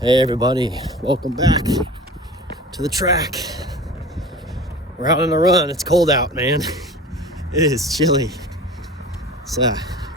Hey everybody, welcome back to the track. We're out on a run. It's cold out, man. It is chilly. It's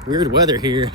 weird weather here.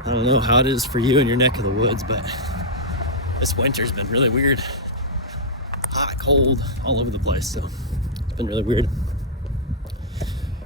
I don't know how it is for you in your neck of the woods, but this winter's been really weird. Hot, cold, all over the place, so it's been really weird.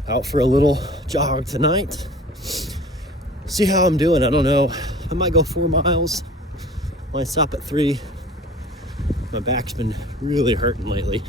Out for a little jog tonight. See how I'm doing. I don't know. I might go 4 miles. Might stop at 3. My back's been really hurting lately.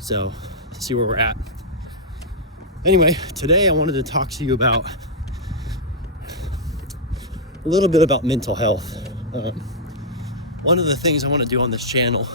So, see where we're at. Anyway, today I wanted to talk to you about a little bit about mental health. One of the things I want to do on this channel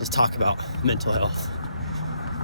is talk about mental health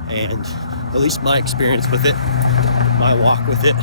and at least my experience with it, my walk with it.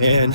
And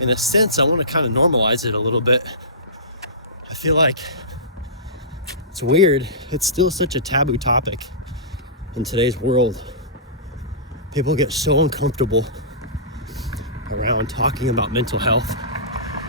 in a sense, I want to kind of normalize it a little bit. I feel like it's weird. It's still such a taboo topic in today's world. People get so uncomfortable around talking about mental health,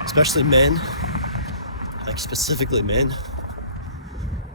especially men, like specifically men.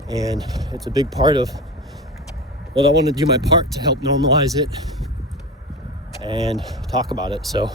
And it's a big part of what I want to do my part to help normalize it and talk about it. So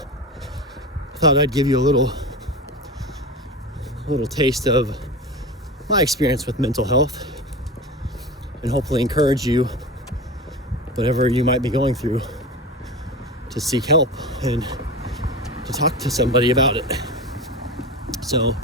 I thought I'd give you a little taste of my experience with mental health and hopefully encourage you, whatever you might be going through, to seek help and to talk to somebody about it. So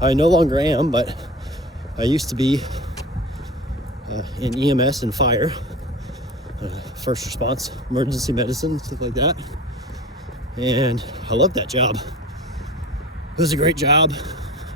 I no longer am, but I used to be in EMS and fire, first response, emergency medicine, stuff like that. And I loved that job. It was a great job.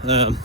One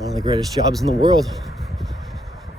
of the greatest jobs in the world.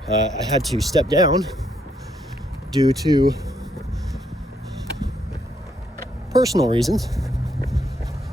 I had to step down due to personal reasons.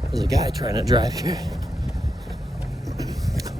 There's a guy trying to drive here.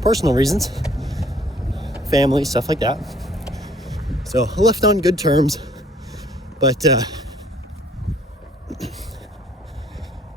Personal reasons. Family, stuff like that. So I left on good terms, but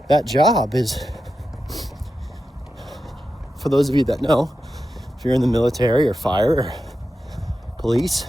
that job is, for those of you that know, if you're in the military or fire or police,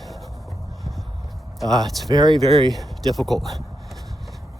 it's very, very difficult.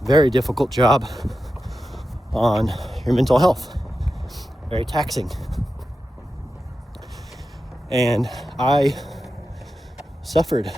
Very difficult job on your mental health. Very taxing. And I suffered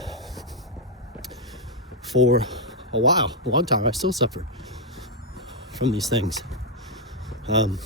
for a long time. I still suffer from these things. I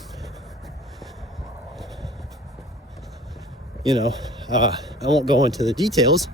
won't go into the details,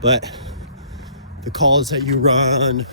but the calls that you run,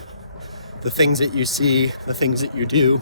the things that you see, the things that you do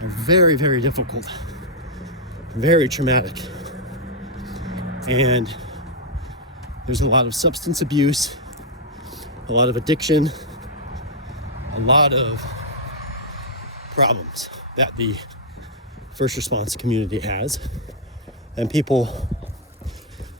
are very, very difficult, very traumatic. And there's a lot of substance abuse, a lot of addiction, a lot of problems that the first response community has, and people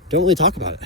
don't really talk about it.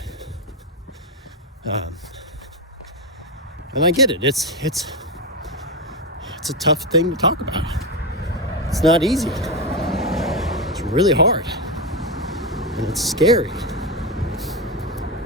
And I get it. It's a tough thing to talk about. It's not easy. It's really hard. And it's scary.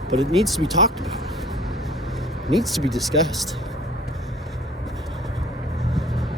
But it needs to be talked about. It needs to be discussed.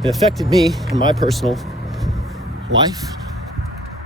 It affected me in my personal life,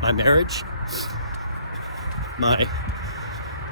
my marriage, my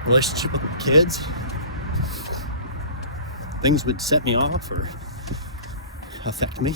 relationship with my kids. Things would set me off or affect me.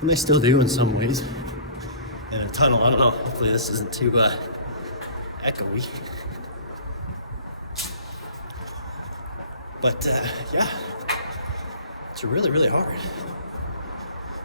And they still do in some ways. In a tunnel, I don't know. Hopefully this isn't too echoey. But yeah, it's really, really hard.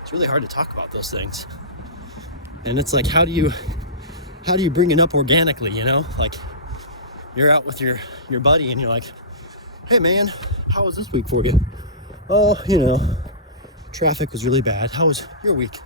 It's really hard to talk about those things. And it's like, how do you bring it up organically, you know? Like, you're out with your buddy and you're like, hey man, how was this week for you? Oh, traffic was really bad. How was your week?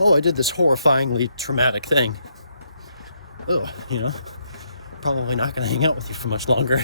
Oh, I did this horrifyingly traumatic thing. Oh, probably not gonna hang out with you for much longer.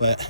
But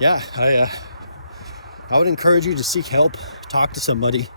yeah, I would encourage you to seek help, talk to somebody.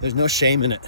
There's no shame in it.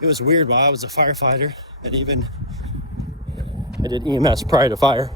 It was weird while I was a firefighter, and even I did EMS prior to fire.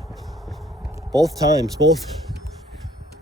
Both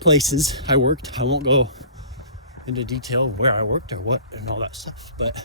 places I worked, I won't go into detail where I worked or what and all that stuff, but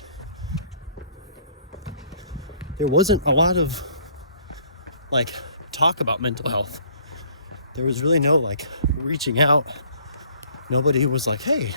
there wasn't a lot of like talk about mental health. There was really no like reaching out. Nobody was like, hey,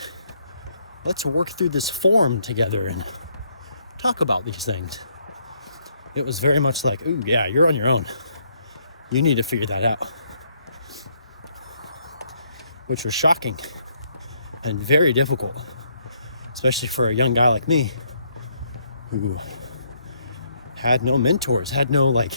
let's work through this form together and talk about these things. It was very much like, ooh, yeah, you're on your own. You need to figure that out. Which was shocking and very difficult, especially for a young guy like me who had no mentors, had no like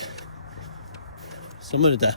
someone to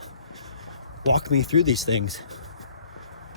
walk me through these things.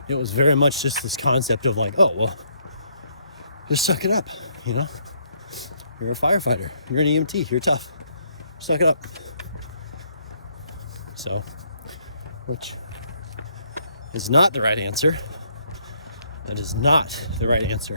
It was very much just this concept of like, oh, well, just suck it up, you know? You're a firefighter, you're an EMT, you're tough. Suck it up. So, which is not the right answer. That is not the right answer.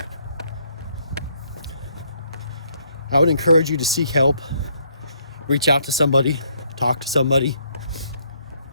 I would encourage you to seek help. Reach out to somebody, talk to somebody.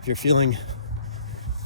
If you're feeling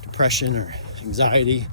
depression or anxiety,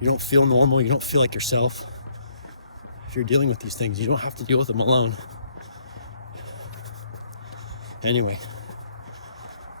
you don't feel normal, you don't feel like yourself. If you're dealing with these things, you don't have to deal with them alone. Anyway,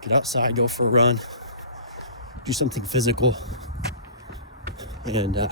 get outside, go for a run, do something physical, and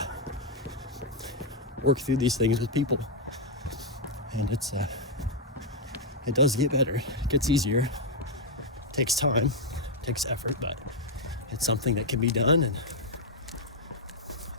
work through these things with people. And it does get better. It gets easier. It takes time, it takes effort, but it's something that can be done. And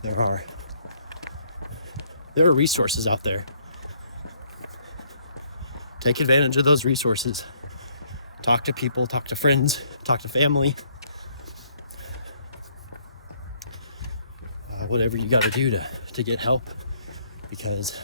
there are resources out there. Take advantage of those resources. Talk to people, talk to friends, talk to family. Whatever you got to do to get help, because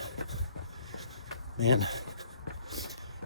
man,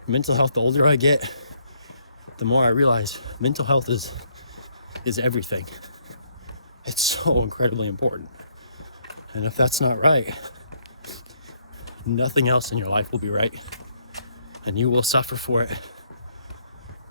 mental health, the older I get, the more I realize mental health is everything. It's so incredibly important. And if that's not right, nothing else in your life will be right. And you will suffer for it.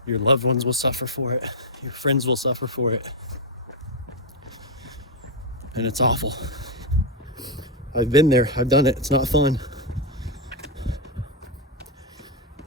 Your loved ones will suffer for it. Your friends will suffer for it. And it's awful. I've been there. I've done it. It's not fun.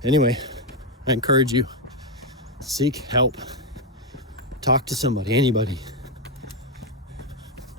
Anyway, I encourage you, seek help. Talk to somebody, anybody,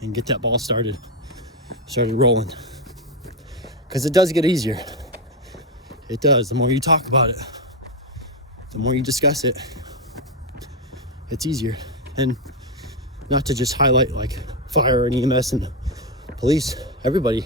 and get that ball started rolling. Because it does get easier. It does. The more you talk about it, the more you discuss it, it's easier. And not to just highlight like fire and EMS and police, everybody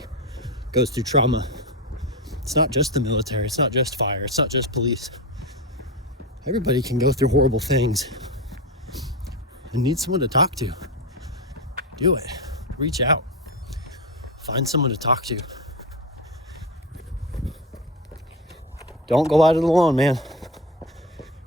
goes through trauma. It's not just the military, it's not just fire, it's not just police. Everybody can go through horrible things and need someone to talk to. Do it. Reach out. Find someone to talk to. Don't go at it alone, man.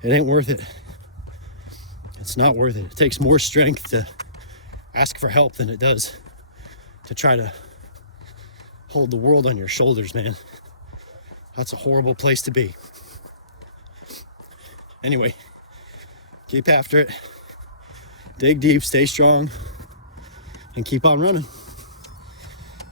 It ain't worth it. It's not worth it. It takes more strength to ask for help than it does to try to hold the world on your shoulders, man. That's a horrible place to be. Anyway, keep after it. Dig deep, stay strong, and keep on running.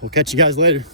We'll catch you guys later.